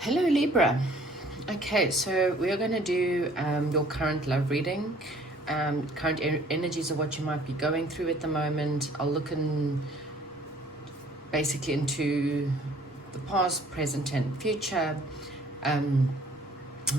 Hello Libra. Okay, so we are going to do your current love reading, current energies of what you might be going through at the moment. I'll look basically into the past, present, and future. And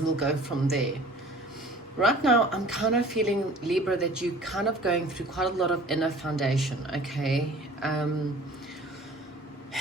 we'll go from there. Right now, I'm kind of feeling, Libra, that you're kind of going through quite a lot of inner foundation. Okay.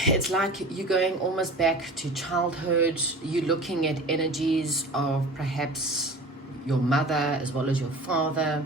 It's like you're going almost back to childhood. You're looking at energies of perhaps your mother as well as your father.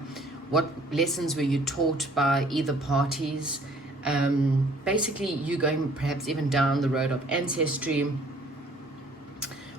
What lessons were you taught by either parties? Basically, you're going perhaps even down the road of ancestry.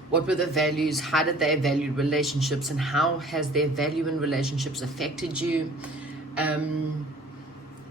What were the values? How did they value relationships? And how has their value in relationships affected you?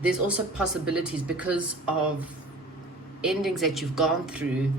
There's also possibilities because of endings that you've gone through.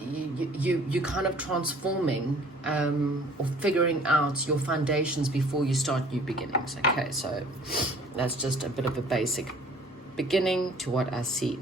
You're kind of transforming or figuring out your foundations before you start new beginnings. Okay, so that's just a bit of a basic beginning to what I see.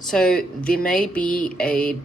So there may be a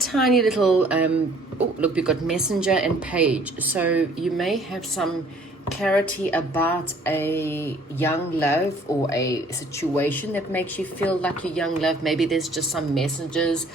tiny little oh look, we've got messenger and page, so you may have some clarity about a young love or a situation that makes you feel like a young love. Maybe there's just some messages,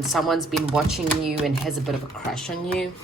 someone's been watching you and has a bit of a crush on you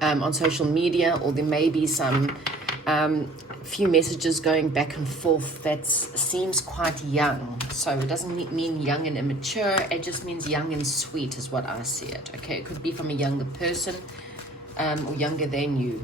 on social media, or there may be some few messages going back and forth that seems quite young. So it doesn't mean young and immature, it just means young and sweet is what I see it. Okay, it could be from a younger person or younger than you.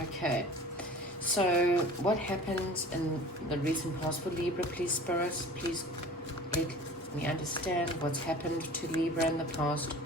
Okay, so what happens in the recent past for Libra, please, spirits, please let me understand what's happened to Libra in the past.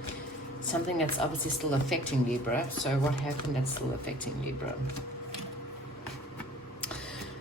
Something that's obviously still affecting Libra. So what happened that's still affecting Libra?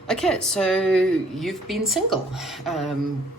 Okay, so you've been single,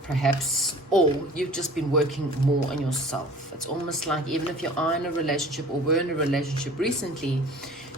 perhaps, or you've just been working more on yourself. It's almost like even if you are in a relationship or were in a relationship recently,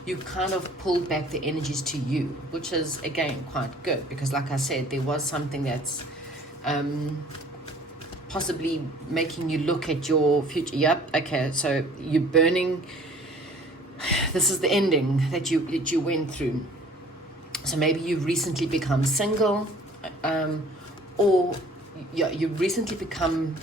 you kind of pulled back the energies to you, which is, again, quite good. Because like I said, there was something that's possibly making you look at your future. Yep, okay, so you're burning. This is the ending that you went through. So maybe you've recently become single, or you've recently become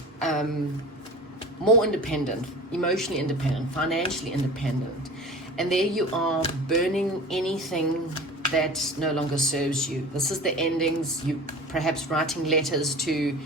more independent, emotionally independent, financially independent. And there you are, burning anything that no longer serves you. This is the endings. You perhaps writing letters to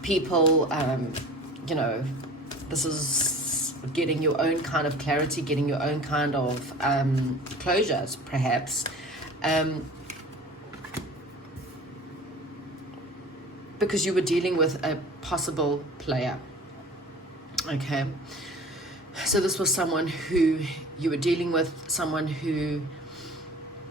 people, this is getting your own kind of clarity, getting your own kind of closures, perhaps. Because you were dealing with a possible player. Okay. So this was someone who you were dealing with, someone who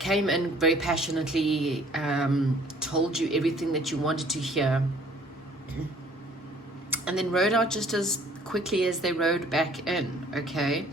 came in very passionately, told you everything that you wanted to hear, and then rode out just as quickly as they rode back in. Okay.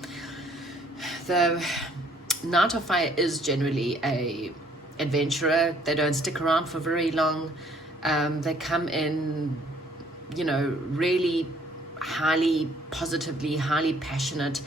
The Knight of Fire is generally a adventurer. They don't stick around for very long. They come in, really highly positively, highly passionate,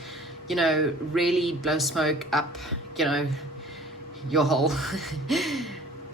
really blow smoke up, your whole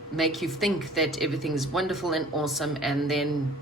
make you think that everything's wonderful and awesome, and then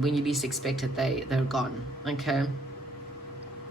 when you least expect it, they're gone. Okay,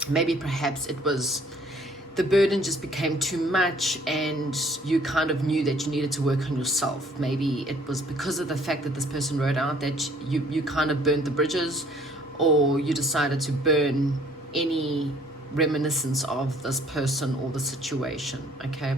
maybe perhaps it was the burden just became too much and you kind of knew that you needed to work on yourself. Maybe it was because of the fact that this person wrote out that you kind of burnt the bridges, or you decided to burn any reminiscence of this person or the situation, okay,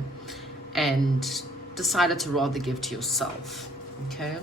and decided to rather give to yourself. Okay,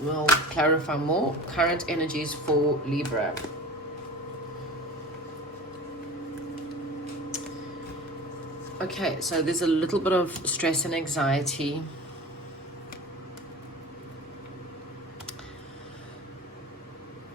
we'll clarify more current energies for Libra. Okay, so there's a little bit of stress and anxiety.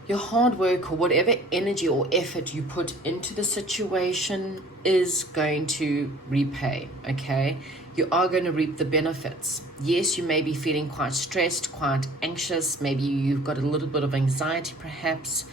Your hard work or whatever energy or effort you put into the situation is going to repay, okay? you are going to reap the benefits. Yes, you may be feeling quite stressed, quite anxious. Maybe you've got a little bit of anxiety, perhaps.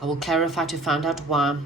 I will clarify to find out why.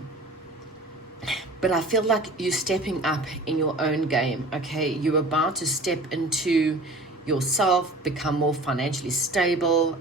But I feel like you're stepping up in your own game, okay? You're about to step into yourself, become more financially stable.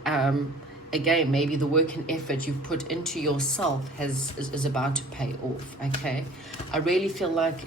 Again, maybe the work and effort you've put into yourself is about to pay off, okay? I really feel like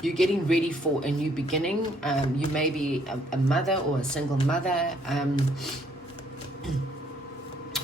you're getting ready for a new beginning. You may be a mother or a single mother,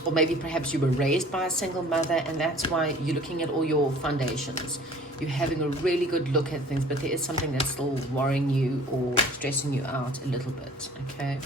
or maybe perhaps you were raised by a single mother, and that's why you're looking at all your foundations. You're having a really good look at things, but there is something that's still worrying you or stressing you out a little bit, okay?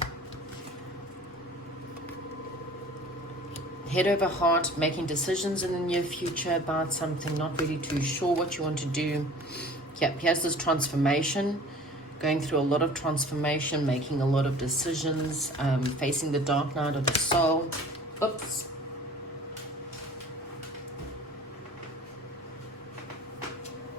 Head over heart, making decisions in the near future about something, not really too sure what you want to do. Yep, here's this transformation, going through a lot of transformation, making a lot of decisions, facing the dark night of the soul. Oops.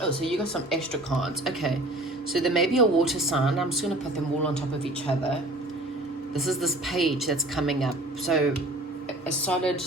Oh, so you got some extra cards. Okay, so there may be a water sign. I'm just going to put them all on top of each other. This is this page that's coming up. So a solid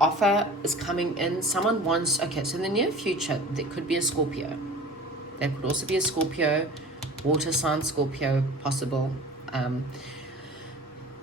offer is coming in. Someone wants, okay, so in the near future, there could be a Scorpio. There could also be a Scorpio, water sign, Scorpio, possible.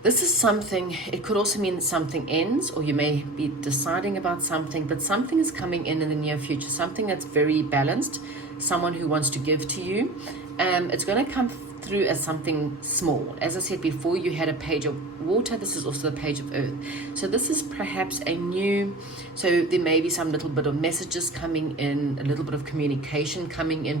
This is something, it could also mean something ends, or you may be deciding about something, but something is coming in the near future, something that's very balanced, someone who wants to give to you. It's going to come through as something small. As I said before, you had a page of water. This is also the page of earth. So this is perhaps a new, so there may be some little bit of messages coming in, a little bit of communication coming in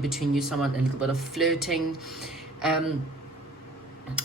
between you, someone, a little bit of flirting.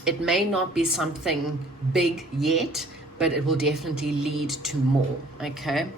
It may not be something big yet, but it will definitely lead to more, okay?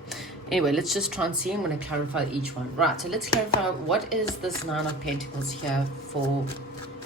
Anyway, let's just try and see. I'm going to clarify each one. Right, so let's clarify, what is this Nine of Pentacles here for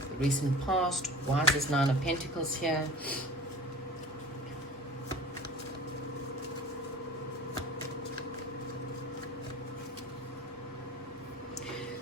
the recent past? Why is this Nine of Pentacles here?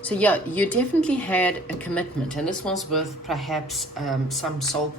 So yeah, you definitely had a commitment, and this was with perhaps some soul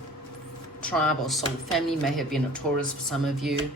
tribe or soul family. May have been a Taurus for some of you,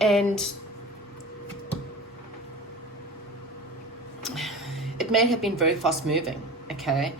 and it may have been very fast moving, okay?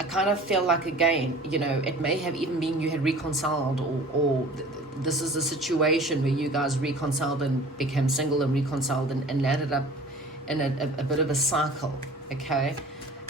I kind of feel like, again, you know, it may have even been you had reconciled, or this is a situation where you guys reconciled and became single and reconciled and landed up in a bit of a cycle, okay?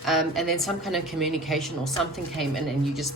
And then some kind of communication or something came in and you just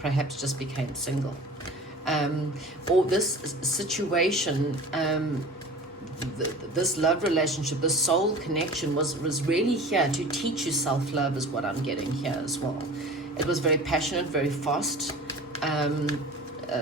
perhaps just became single. Or this situation, this love relationship, this soul connection was really here to teach you self-love, is what I'm getting here as well. It was very passionate, very fast.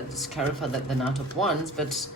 Just clarify that the Knight of Wands, but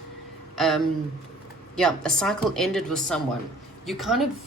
yeah, a cycle ended with someone. You kind of,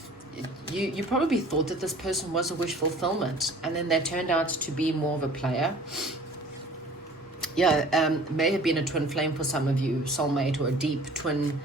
you probably thought that this person was a wish fulfillment, and then they turned out to be more of a player. Yeah, may have been a twin flame for some of you, soulmate, or a deep twin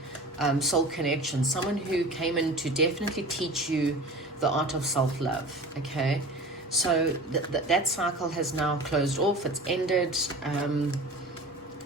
soul connection. Someone who came in to definitely teach you the art of self-love, okay? So that cycle has now closed off, it's ended,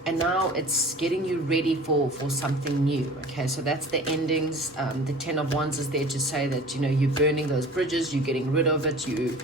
and now it's getting you ready for something new, okay? So that's the endings. The Ten of Wands is there to say that, you know, you're burning those bridges, you're getting rid of it, you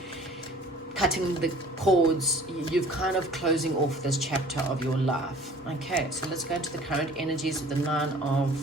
cutting the cords, you've kind of closing off this chapter of your life. Okay, so let's go into the current energies of the Nine of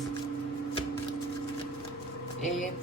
Air.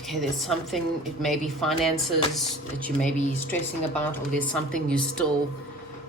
Okay, there's something, it may be finances that you may be stressing about, or there's something you're still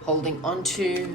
holding on to.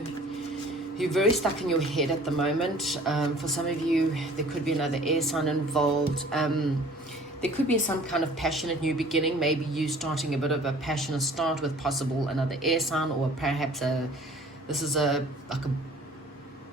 You're very stuck in your head at the moment. For some of you, there could be another air sign involved. There could be some kind of passionate new beginning. Maybe you starting a bit of a passionate start with possible another air sign, or perhaps this is like a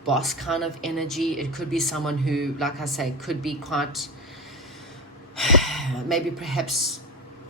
boss kind of energy. It could be someone who, like I say, could be quite, maybe perhaps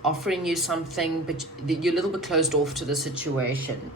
offering you something, but you're a little bit closed off to the situation.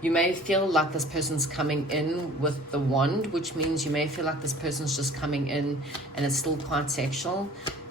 You may feel like this person's coming in with the wand, which means you may feel like this person's just coming in and it's still quite sexual.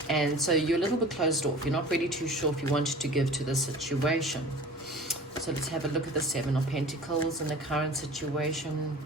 And so you're a little bit closed off. You're not really too sure if you want to give to the situation. So let's have a look at the Seven of Pentacles in the current situation.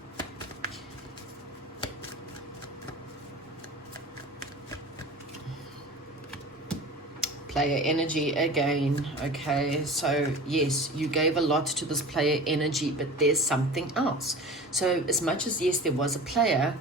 Player energy again. Okay, so yes, you gave a lot to this player energy, but there's something else. So as much as yes, there was a player,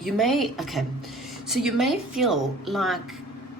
you may, okay, so you may feel like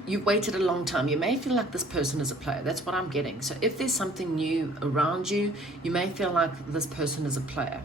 you waited a long time. You may feel like this person is a player. That's what I'm getting. So if there's something new around you, you may feel like this person is a player.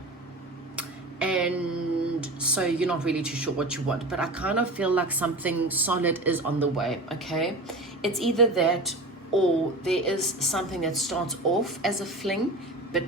And so you're not really too sure what you want. But I kind of feel like something solid is on the way, okay? It's either that or there is something that starts off as a fling, but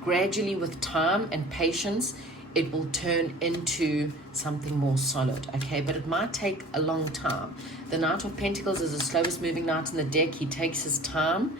gradually with time and patience, it will turn into something more solid, okay? But it might take a long time. The Knight of Pentacles is the slowest moving knight in the deck. He takes his time.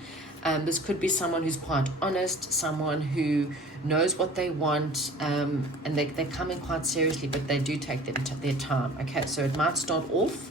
This could be someone who's quite honest, someone who knows what they want, and they're coming quite seriously, but they do take their time, okay? So it might start off,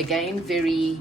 again, very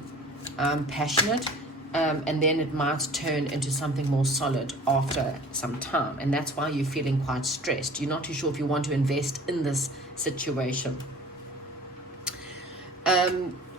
passionate, and then it might turn into something more solid after some time. And that's why you're feeling quite stressed. You're not too sure if you want to invest in this situation.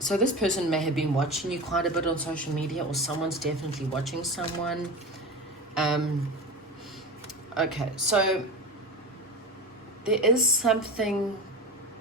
So this person may have been watching you quite a bit on social media, or someone's definitely watching someone. Okay, so there is something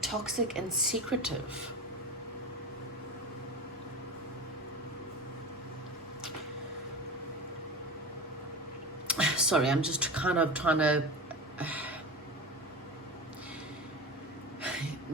toxic and secretive. Sorry, I'm just kind of trying to...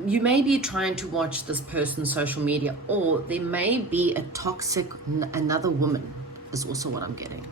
You may be trying to watch this person's social media, or there may be a toxic, another woman is also what I'm getting.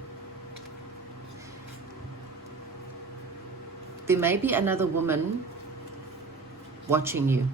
There may be another woman watching you.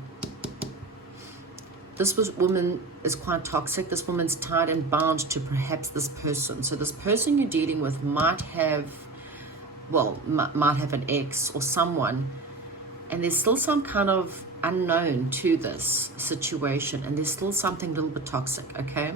This woman is quite toxic. This woman's tied and bound to perhaps this person. So this person you're dealing with might have, well, might have an ex or someone, and there's still some kind of unknown to this situation, and there's still something a little bit toxic, okay?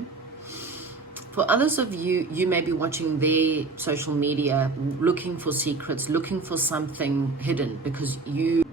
For others of you, you may be watching their social media, looking for secrets, looking for something hidden, because you...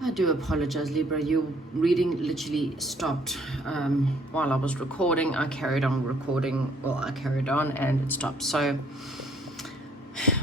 I do apologize, Libra. Your reading literally stopped while I was recording. I carried on recording. Well, I carried on and it stopped. So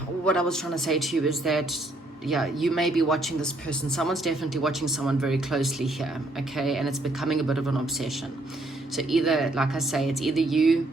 what I was trying to say to you is that, yeah, you may be watching this person. Someone's definitely watching someone very closely here, okay? And it's becoming a bit of an obsession. So either, like I say, it's either you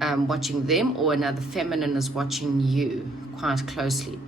watching them, or another feminine is watching you quite closely.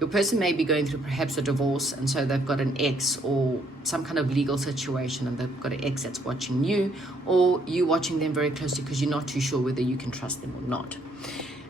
Your person may be going through perhaps a divorce, and so they've got an ex or some kind of legal situation, and they've got an ex that's watching you, or you watching them very closely because you're not too sure whether you can trust them or not.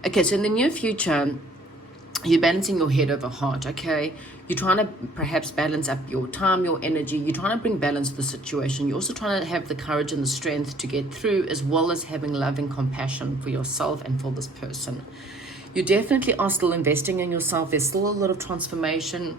Okay, so in the near future, you're balancing your head over heart, okay? You're trying to perhaps balance up your time, your energy. You're trying to bring balance to the situation. You're also trying to have the courage and the strength to get through, as well as having love and compassion for yourself and for this person. You definitely are still investing in yourself. There's still a lot of transformation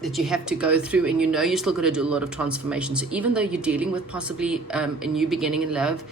that you have to go through, and you know you're still going to do a lot of transformation. So even though you're dealing with possibly a new beginning in love,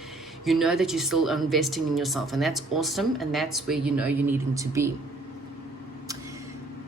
you know that you're still investing in yourself, and that's awesome, and that's where you know you're needing to be.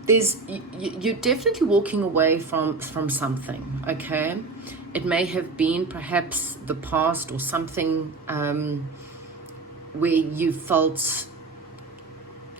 You're definitely walking away from something, okay? It may have been perhaps the past, or something where you felt,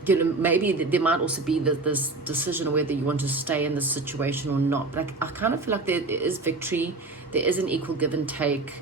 you know, maybe there might also be this decision of whether you want to stay in this situation or not. But I kind of feel like there is victory, there is an equal give and take,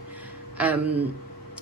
and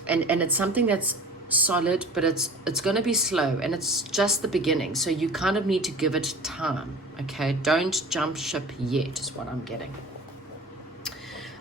it's something that's solid, but it's going to be slow, and it's just the beginning. So you kind of need to give it time, okay? Don't jump ship yet is what I'm getting.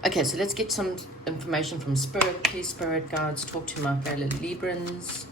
Okay, so let's get some information from Spirit. Please, Spirit guides, talk to my fellow Librans.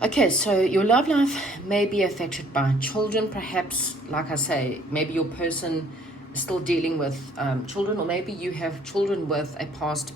Okay, so your love life may be affected by children, perhaps. Like I say, maybe your person is still dealing with children, or maybe you have children with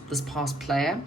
this past player.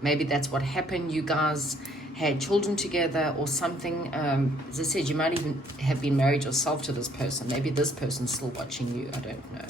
Maybe that's what happened. You guys had children together or something. As I said, you might even have been married yourself to this person. Maybe this person's still watching you. I don't know.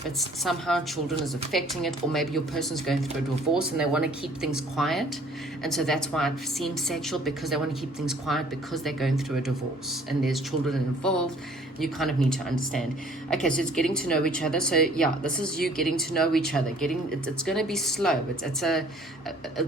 But somehow children is affecting it, or maybe your person's going through a divorce and they want to keep things quiet, and so that's why it seems sexual, because they want to keep things quiet because they're going through a divorce and there's children involved. You kind of need to understand. Okay, so it's getting to know each other. So yeah, this is you getting to know each other. It's going to be slow. It's a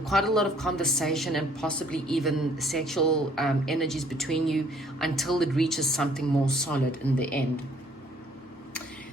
quite a lot of conversation and possibly even sexual energies between you until it reaches something more solid in the end.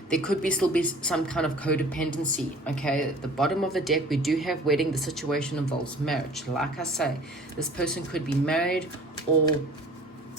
There could still be some kind of codependency. Okay, at the bottom of the deck, we do have wedding. The situation involves marriage. Like I say, this person could be married or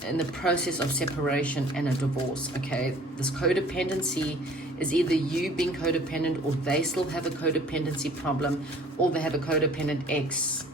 in the process of separation and a divorce. Okay, this codependency is either you being codependent, or they still have a codependency problem, or they have a codependent ex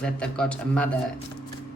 that they've got a mother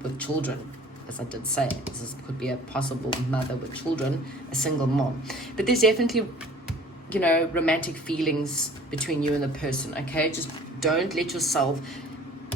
with children. As I did say, this could be a possible mother with children, a single mom. But there's definitely, romantic feelings between you and the person. Okay, just don't let yourself,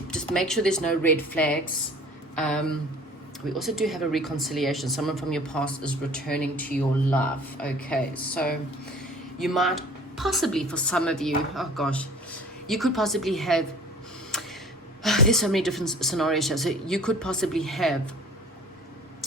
just make sure there's no red flags. We also do have a reconciliation. Someone from your past is returning to your love. Okay, so you might possibly, for some of you, oh gosh, you could possibly have, there's so many different scenarios here. So you could possibly have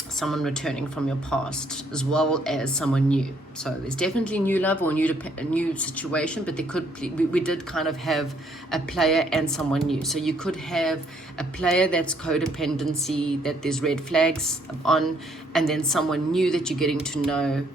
someone returning from your past as well as someone new. So there's definitely new love or a new situation, but we did kind of have a player and someone new. So you could have a player that's codependency, that there's red flags on, and then someone new that you're getting to know.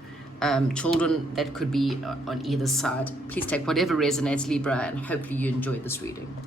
Children that could be on either side. Please take whatever resonates, Libra, and hopefully you enjoyed this reading.